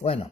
Bueno,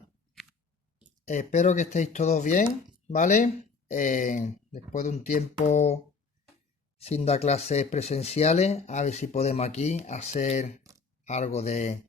espero que estéis todos bien, ¿vale? Después de un tiempo sin dar clases presenciales, a ver si podemos aquí hacer algo de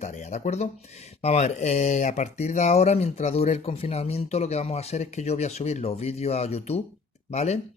tarea, ¿de acuerdo? Vamos a ver, a partir de ahora, mientras dure el confinamiento, lo que vamos a hacer es que yo voy a subir los vídeos a YouTube, ¿vale?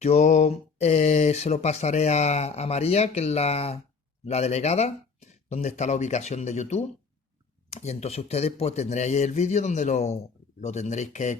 Yo se lo pasaré a María, que es la delegada, donde está la ubicación de YouTube. Y entonces ustedes pues tendréis el vídeo donde lo tendréis que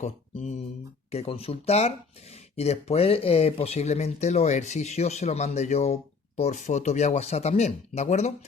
consultar y después posiblemente los ejercicios se los mande yo por foto vía WhatsApp también, ¿de acuerdo?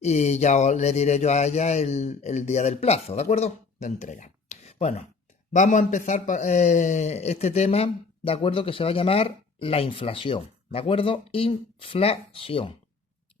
Y ya le diré yo a ella el día del plazo, ¿de acuerdo? De entrega. Bueno, vamos a empezar este tema, ¿de acuerdo? Que se va a llamar la inflación, ¿de acuerdo? Inflación.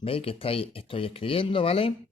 ¿Veis que estoy escribiendo, ¿vale?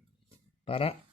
Para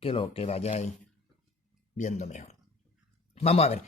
que lo que vayáis viendo mejor. Vamos a ver,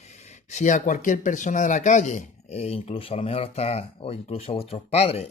si a cualquier persona de la calle, incluso a lo mejor hasta, o incluso a vuestros padres,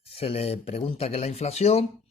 se le pregunta qué es la inflación,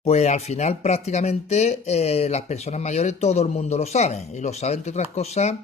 pues al final prácticamente las personas mayores todo el mundo lo sabe, y lo sabe entre otras cosas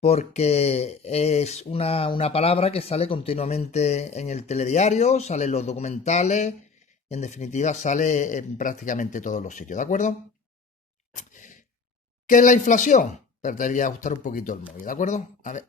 porque es una palabra que sale continuamente en el telediario, sale en los documentales, en definitiva sale en prácticamente todos los sitios, ¿de acuerdo? ¿Qué es la inflación? Pero te voy a ajustar un poquito el móvil, ¿de acuerdo? A ver,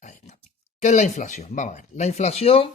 ahí está. ¿Qué es la inflación? Vamos a ver. La inflación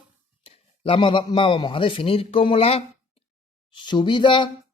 la vamos a definir como la subida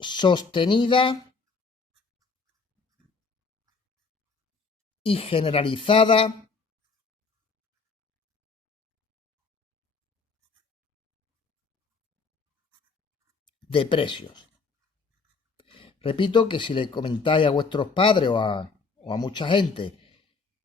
sostenida y generalizada de precios. Repito que si le comentáis a vuestros padres o a mucha gente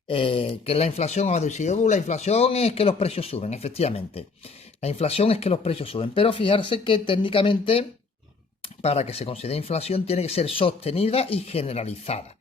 que es la inflación, os va a decir, la inflación es que los precios suben, efectivamente. La inflación es que los precios suben, pero fijarse que técnicamente para que se considere inflación tiene que ser sostenida y generalizada.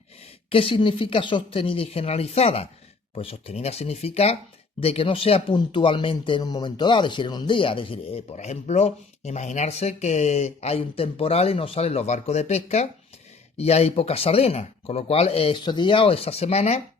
¿Qué significa sostenida y generalizada? Pues sostenida significa de que no sea puntualmente en un momento dado, es decir, en un día. Es decir, por ejemplo, imaginarse que hay un temporal y no salen los barcos de pesca y hay pocas sardinas, con lo cual esos días o esa semana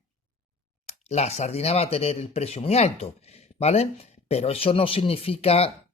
la sardina va a tener el precio muy alto, ¿vale? Pero eso no significa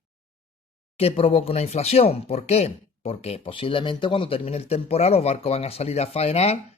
que provoque una inflación. ¿Por qué? Porque posiblemente cuando termine el temporal los barcos van a salir a faenar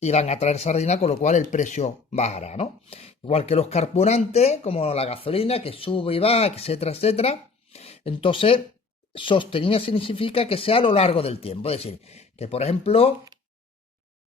y van a traer sardina, con lo cual el precio bajará, ¿no? Igual que los carburantes, como la gasolina, que sube y baja, etcétera, etcétera. Entonces, sostenida significa que sea a lo largo del tiempo. Es decir, que por ejemplo,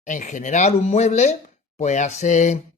en general un mueble, pues hace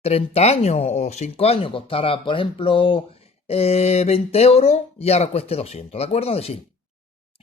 30 años o 5 años costara, por ejemplo, 20 euros y ahora cueste 200, ¿de acuerdo? Es decir,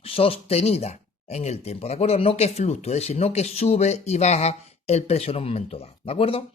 sostenida en el tiempo, ¿de acuerdo? No que fluctúe, es decir, no que sube y baja el precio en un momento dado, ¿de acuerdo?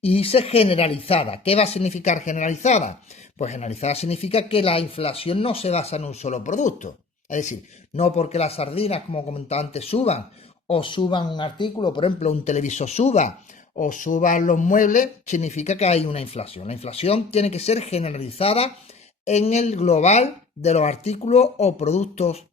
Y dice generalizada. ¿Qué va a significar generalizada? Pues generalizada significa que la inflación no se basa en un solo producto. Es decir, no porque las sardinas, como comentaba antes, suban o suban un artículo, por ejemplo, un televisor suba o suban los muebles, significa que hay una inflación. La inflación tiene que ser generalizada en el global de los artículos o productos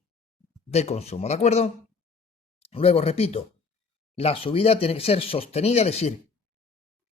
de consumo, ¿de acuerdo? Luego, repito, la subida tiene que ser sostenida, es decir,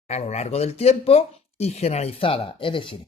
a lo largo del tiempo y generalizada, es decir,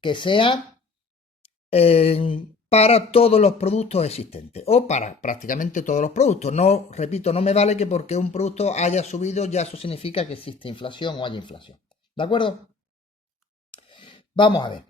que sea para todos los productos existentes o para prácticamente todos los productos. No, repito, no me vale que porque un producto haya subido ya eso significa que existe inflación o haya inflación. ¿De acuerdo? Vamos a ver.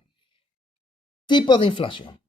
Tipos de inflación.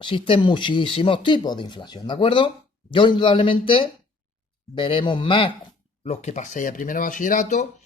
Existen muchísimos tipos de inflación, ¿de acuerdo? Yo indudablemente veremos más los que pasé a primero bachillerato.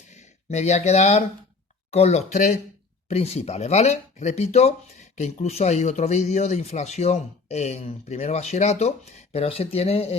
Me voy a quedar con los tres principales, ¿vale? Repito que incluso hay otro vídeo de inflación en primero bachillerato, pero ese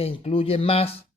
incluye más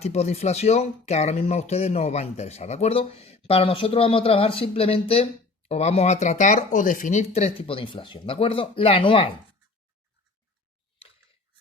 tipos de inflación que ahora mismo a ustedes no os va a interesar, ¿de acuerdo? Para nosotros vamos a trabajar simplemente o vamos a tratar o definir tres tipos de inflación, ¿de acuerdo? La anual.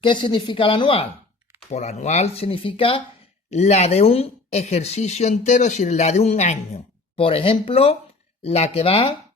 ¿Qué significa la anual? Por anual significa la de un ejercicio entero, es decir, la de un año. Por ejemplo, la que va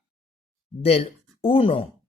del 1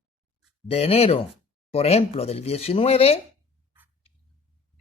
de enero, por ejemplo, del 19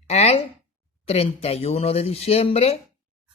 al 31 de diciembre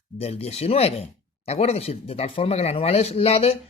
del 19. ¿De acuerdo? Es decir, de tal forma que la anual es la de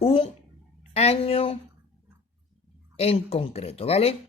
un año en concreto, ¿vale?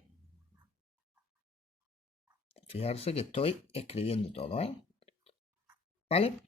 Fijarse que estoy escribiendo todo, ¿eh? ¿Vale?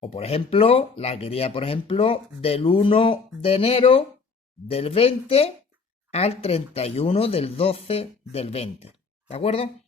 O por ejemplo, la quería, por ejemplo, del 1 de enero del 20 al 31 del 12 del 20. ¿De acuerdo?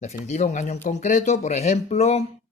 Definitiva, un año en concreto, por ejemplo,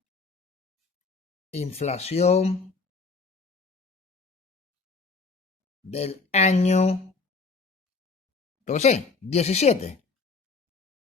inflación del año, lo que sé, 17.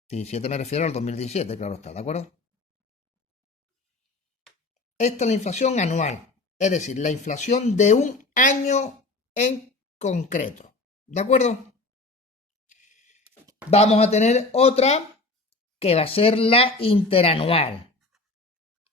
17 me refiero al 2017, claro está, ¿de acuerdo? Esta es la inflación anual, es decir, la inflación de un año en concreto, ¿de acuerdo? Vamos a tener otra que va a ser la interanual.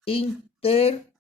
Interanual.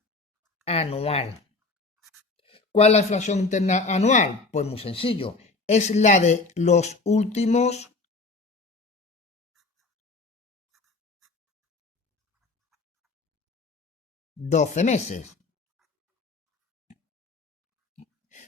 ¿Cuál es la inflación interna anual? Pues muy sencillo, es la de los últimos 12 meses.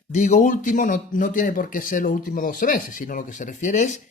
Digo último, no tiene por qué ser los últimos 12 meses, sino lo que se refiere es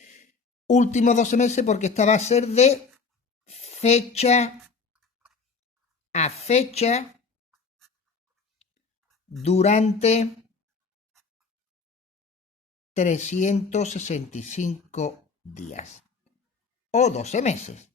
últimos 12 meses porque esta va a ser de fecha a fecha durante 365 días o 12 meses.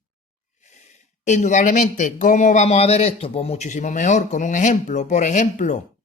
Indudablemente, ¿cómo vamos a ver esto? Pues muchísimo mejor con un ejemplo. Por ejemplo,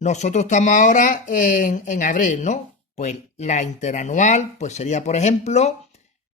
nosotros estamos ahora en abril, ¿no? Pues la interanual, pues sería, por ejemplo,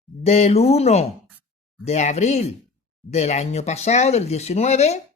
del 1 de abril del año pasado, del 19,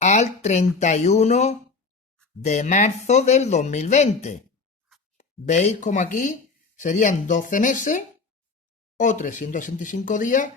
al 31 de marzo del 2020. ¿Veis como aquí serían 12 meses o 365 días,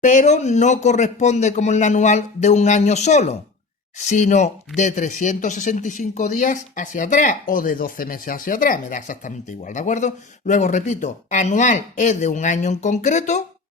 pero no corresponde como en la anual de un año solo, sino de 365 días hacia atrás o de 12 meses hacia atrás, me da exactamente igual, ¿de acuerdo? Luego repito, anual es de un año en concreto,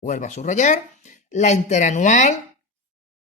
vuelvo a subrayar, la interanual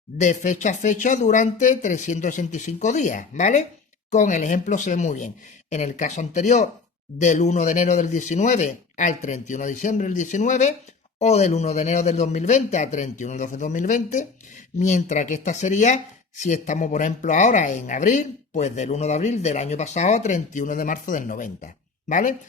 de fecha a fecha durante 365 días, ¿vale? Con el ejemplo se ve muy bien. En el caso anterior, del 1 de enero del 19 al 31 de diciembre del 19, o del 1 de enero del 2020 a 31 de 12 del 2020, mientras que esta sería, si estamos por ejemplo ahora en abril, pues del 1 de abril del año pasado a 31 de marzo del 90, ¿vale?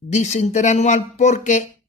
Dice interanual porque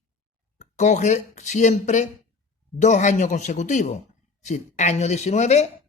coge siempre 2 años consecutivos, es decir, año 19,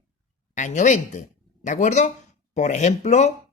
año 20, ¿de acuerdo? Por ejemplo,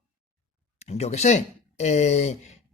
yo qué sé,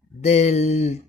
del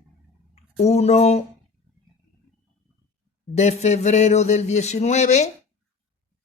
1 de febrero del 19,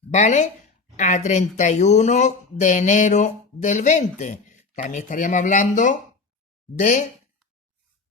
¿vale? A 31 de enero del 20. También estaríamos hablando de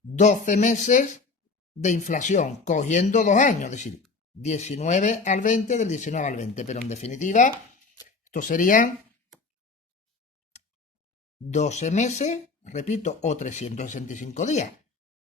12 meses de inflación, cogiendo 2 años, es decir, 19 al 20, del 19 al 20. Pero en definitiva, esto serían 12 meses, repito, o 365 días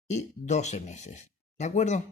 y 12 meses. ¿De acuerdo?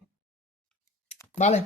¿Vale?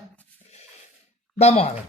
Vamos a ver.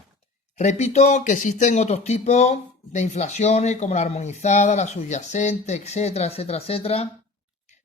Repito que existen otros tipos de inflaciones como la armonizada, la subyacente, etcétera, etcétera, etcétera,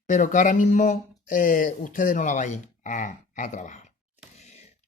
pero que ahora mismo ustedes no la vayan a trabajar.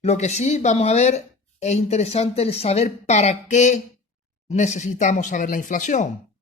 Lo que sí vamos a ver es interesante el saber para qué necesitamos saber la inflación.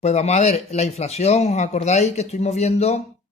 Pues vamos a ver, la inflación, ¿os acordáis que estuvimos viendo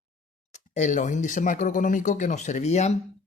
en los índices macroeconómicos que nos servían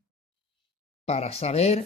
para saber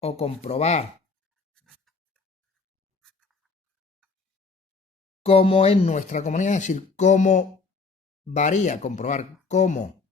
o comprobar cómo es nuestra comunidad, es decir, cómo varía, comprobar cómo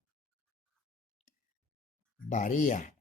varía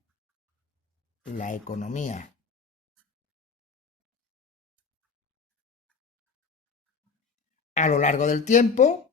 la economía a lo largo del tiempo,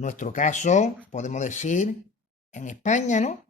nuestro caso, podemos decir en España, ¿no?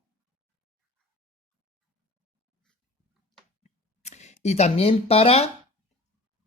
Y también para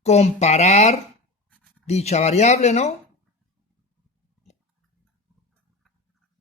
comparar dicha variable, ¿no?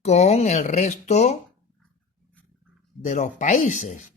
Con el resto de los países.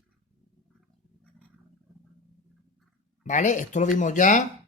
¿Vale? Esto lo vimos ya.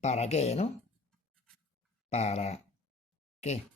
¿Para qué, no? ¿Para qué?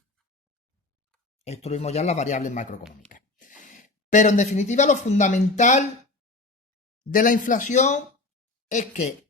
Esto lo vimos ya en las variables macroeconómicas. Pero en definitiva, lo fundamental de la inflación es que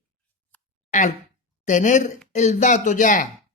al tener el dato ya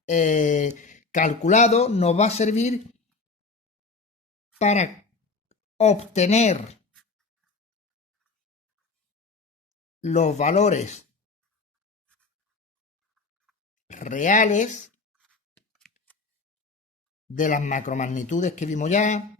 calculado, nos va a servir para obtener los valores reales de las macromagnitudes que vimos ya,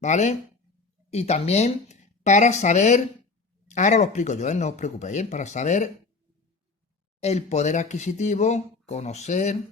¿vale? Y también para saber, ahora lo explico yo, no os preocupéis, para saber el poder adquisitivo, conocer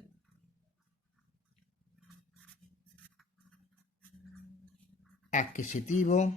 adquisitivo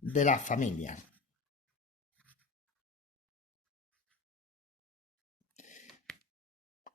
de las familias.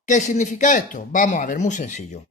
¿Qué significa esto? Vamos a ver, muy sencillo.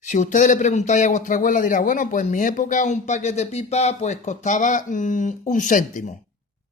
Si ustedes le preguntáis a vuestra abuela, dirá, bueno, pues en mi época un paquete de pipa pues costaba 1 céntimo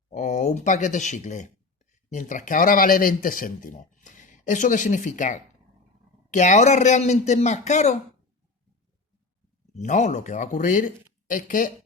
o un paquete de chicle, mientras que ahora vale 20 céntimos. ¿Eso qué significa? ¿Que ahora realmente es más caro? No, lo que va a ocurrir es que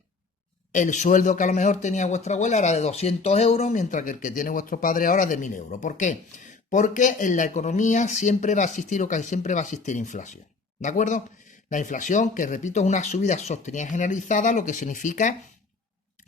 el sueldo que a lo mejor tenía vuestra abuela era de 200 euros, mientras que el que tiene vuestro padre ahora es de 1000 euros. ¿Por qué? Porque en la economía siempre va a existir o casi siempre va a existir inflación. ¿De acuerdo? La inflación, que repito, es una subida sostenida generalizada, lo que significa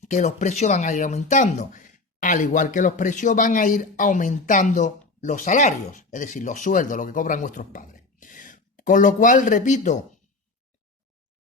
que los precios van a ir aumentando. Al igual que los precios van a ir aumentando los salarios, es decir, los sueldos, lo que cobran vuestros padres. Con lo cual, repito,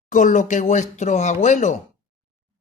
con lo que vuestros abuelos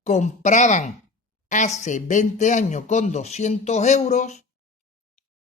compraban hace 20 años con 200 euros,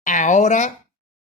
ahora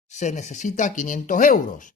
se necesita 500 euros.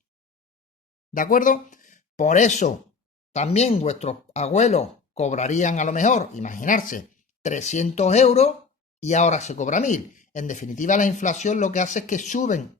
¿De acuerdo? Por eso también vuestros abuelos cobrarían a lo mejor, imaginarse, 300 euros y ahora se cobra 1000. En definitiva, la inflación lo que hace es que suben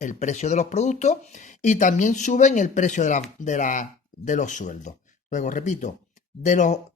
el precio de los productos y también suben el precio de los sueldos. Luego, repito, de los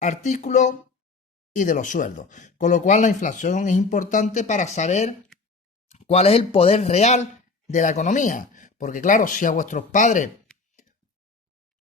artículos y de los sueldos. Con lo cual, la inflación es importante para saber cuál es el poder real de la economía. Porque claro, si a vuestros padres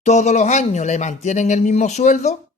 todos los años le mantienen el mismo sueldo,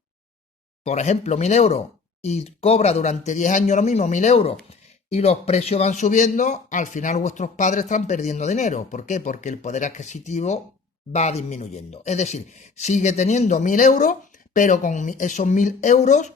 por ejemplo, 1000 euros, y cobra durante 10 años lo mismo, 1000 euros, y los precios van subiendo, al final vuestros padres están perdiendo dinero. ¿Por qué? Porque el poder adquisitivo va disminuyendo. Es decir, sigue teniendo 1000 euros, pero con esos 1000 euros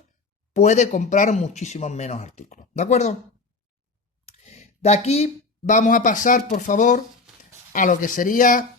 puede comprar muchísimos menos artículos. ¿De acuerdo? De aquí vamos a pasar, por favor, a lo que sería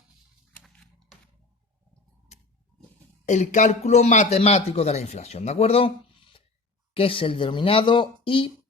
el cálculo matemático de la inflación, ¿de acuerdo? Que es el denominado IPC.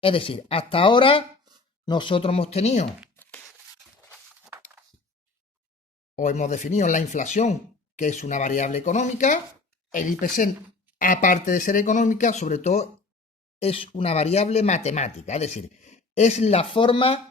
Es decir, hasta ahora nosotros hemos tenido o hemos definido la inflación, que es una variable económica. El IPC, aparte de ser económica, sobre todo es una variable matemática, es decir, es la forma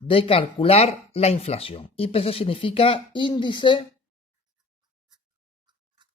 de calcular la inflación. IPC significa índice,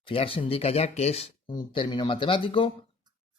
fijarse indica ya que es un término matemático,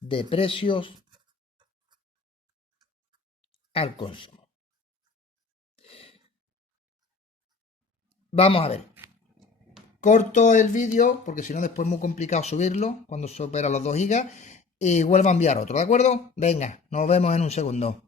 de precios al consumo. Vamos a ver. Corto el vídeo, porque si no después es muy complicado subirlo cuando supera los 2 GB, y vuelvo a enviar otro, ¿de acuerdo? Venga, nos vemos en un segundo.